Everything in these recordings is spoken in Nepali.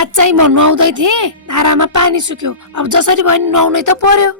आज चाहिँ म नुहाउँदै थिएँ, धारामा पानी सुक्यो। अब जसरी भयो नि नुहाउनै त पर्यो।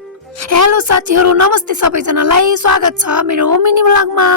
हेलो साथीहरू, नमस्ते सबैजनालाई, स्वागत छ मेरो मिनी ब्लगमा।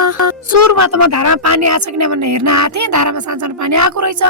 सुरुमा त म धारामा पानी आछ कि भनेर हेर्न आएको थिएँ। धारामा सानो पानी आएको रहेछ।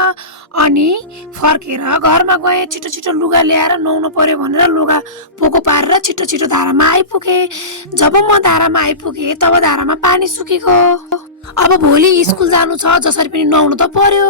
अनि फर्केर घरमा गएँ, छिटो छिटो लुगा ल्याएर नुहाउनु पर्यो भनेर लुगा पोको पारेर छिटो छिटो धारामा आइपुगेँ। जब म धारामा आइपुगेँ तब धारामा पानी सुकेको। अब भोलि स्कुल जानु छ, जसरी पनि नुहाउनु त पर्यो।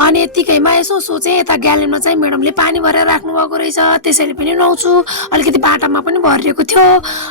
अनि यतिकैमा यसो सोचेँ, यता ग्यालेनमा चाहिँ म्याडमले पानी भरेर राख्नु भएको रहेछ, त्यसैले पनि नुहाउँछु। अलिकति बाटामा पनि भरिएको थियो।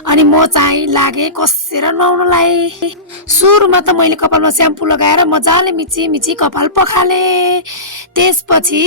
अनि म चाहिँ लागेँ कसेर नुहाउनलाई। सुरुमा त मैले कपालमा स्याम्पू लगाएर मजाले मिची मिची कपाल पखालेँ। त्यसपछि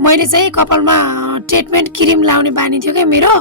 मैले चाहिँ कपालमा ट्रिटमेन्ट क्रिम लाउने बानी थियो क्या मेरो,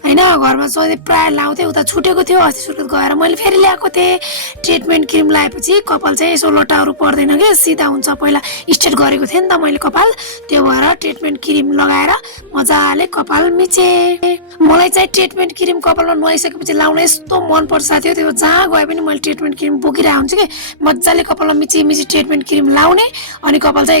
होइन। घरमा सोधे प्रायः लाउँथेँ, उता छुटेको थियो। अस्ति सुर्खेत गएर मैले फेरि ल्याएको थिएँ। ट्रिटमेन्ट क्रिम लगाएपछि कपाल चाहिँ यसो लोटाहरू पर्दैन कि, सिधा हुन्छ। पहिला स्ट्रेट गरेको थिएँ नि त मैले कपाल, त्यो भएर ट्रिटमेन्ट क्रिम लगाएर मजाले कपाल मिचेँ। मलाई चाहिँ ट्रिटमेन्ट क्रिम कपालमा नुहाइसकेपछि लाउन यस्तो मनपर्छ साथी हो। त्यो जहाँ गए पनि मैले ट्रिटमेन्ट क्रिम बोकिरहेको हुन्छु कि, मजाले कपालमा मिची मिची ट्रिटमेन्ट क्रिम लाउने, अनि कपाल चाहिँ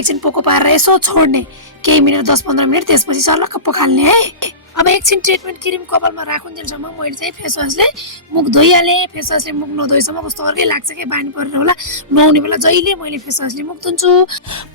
एकछिन पोको पारेर यसो छोड्ने, केही मिनट 10-15 मिनट, त्यसपछि सल्लक्क पखाल्ने है। अब एकछिन ट्रिटमेन्ट क्रिम कपालमा राखुन्जेलसम्म मैले चाहिँ फेस वासले मुख धोइहालेँ। फेस वासले मुख नधोएसम्म कस्तो अर्कै लाग्छ कि, बानी परेर होला। नुहाउने बेला जहिले मैले फेस वासले मुख धुन्छु।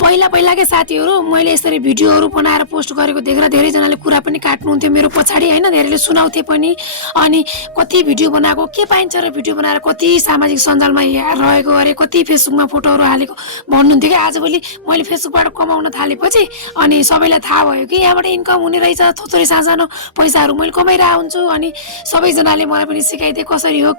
पहिला पहिलाकै साथीहरू मैले यसरी भिडियोहरू बनाएर पोस्ट गरेको देखेर धेरैजनाले कुरा पनि काट्नुहुन्थ्यो मेरो पछाडि, होइन। धेरैले सुनाउँथे पनि। अनि कति भिडियो बनाएको के पाइन्छ र भिडियो बनाएर कति सामाजिक सञ्जालमा रहेको अरे, कति फेसबुकमा फोटोहरू हालेको भन्नुहुन्थ्यो कि। आजभोलि मैले फेसबुकबाट कमाउन थालेपछि अनि सबैलाई थाहा भयो कि यहाँबाट इन्कम हुने रहेछ, थोरै सानो पैसाहरू मैले कमाइरहेको हुन्छु। अनि सबैजनाले मलाई पनि सिकाइदिए कसरी हो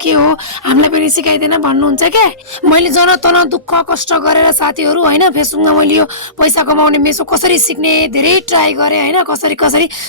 के हो, हामीलाई पनि सिकाइदिएन भन्नुहुन्छ क्या। मैले जन दुःख कष्ट गरेर साथीहरू, होइन, फेसबुकमा मैले यो पैसा कमाउने मेसो कसरी सिक्ने धेरै ट्राई गरेँ, होइन। कसरी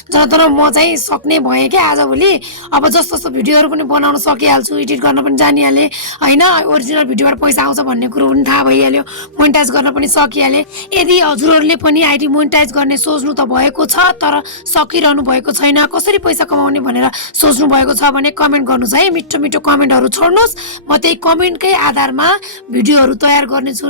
जन म चाहिँ सक्ने भएँ क्या आजभोलि। अब जस्तो भिडियोहरू पनि बनाउन सकिहाल्छु, एडिट गर्न पनि जानिहालेँ, होइन। ओरिजिनल भिडियोबाट पैसा आउँछ भन्ने कुरो पनि थाहा भइहाल्यो, मोनिटाइज गर्न पनि सकिहालेँ। यदि हजुरहरूले पनि आइडी मोनिटाइज गर्ने सोच्नु त भएको छ, तर सकिरहनु भएको छैन, कसरी पैसा कमाउने भनेर सोच्नु भएको छ भने कमेन्ट गर्नुहोस् है। मिठो मिठो कमेन्टहरू छोड्नुहोस्। म त्यही कमेन्टकै आधारमा भिडियोहरू तयार गर्नेछु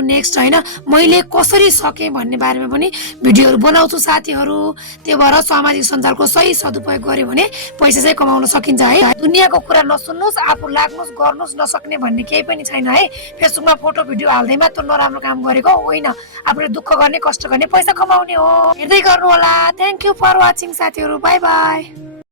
नेक्स्ट, होइन। मैले कसरी सकेँ भन्ने बारेमा पनि भिडियोहरू बनाउँछु साथीहरू। त्यो भएर सामाजिक सञ्जालको सही सदुपयोग गऱ्यो भने पैसा चाहिँ कमाउन सकिन्छ है। दुनियाँको कुरा नसुन्नुहोस्, आफू लाग्नुहोस्, गर्नुहोस्, नसक्ने भन्ने केही पनि छैन है। फेसबुकमा फोटो भिडियो हाल्दैमा त्यो नराम्रो काम गरेको होइन। आफूले दुःख गर्ने, कष्ट गर्ने, पैसा कमाउने हो। हेर्दै गर्नु होला। थ्याङ्क यू फर वाचिङ साथीहरू, बाई बाई।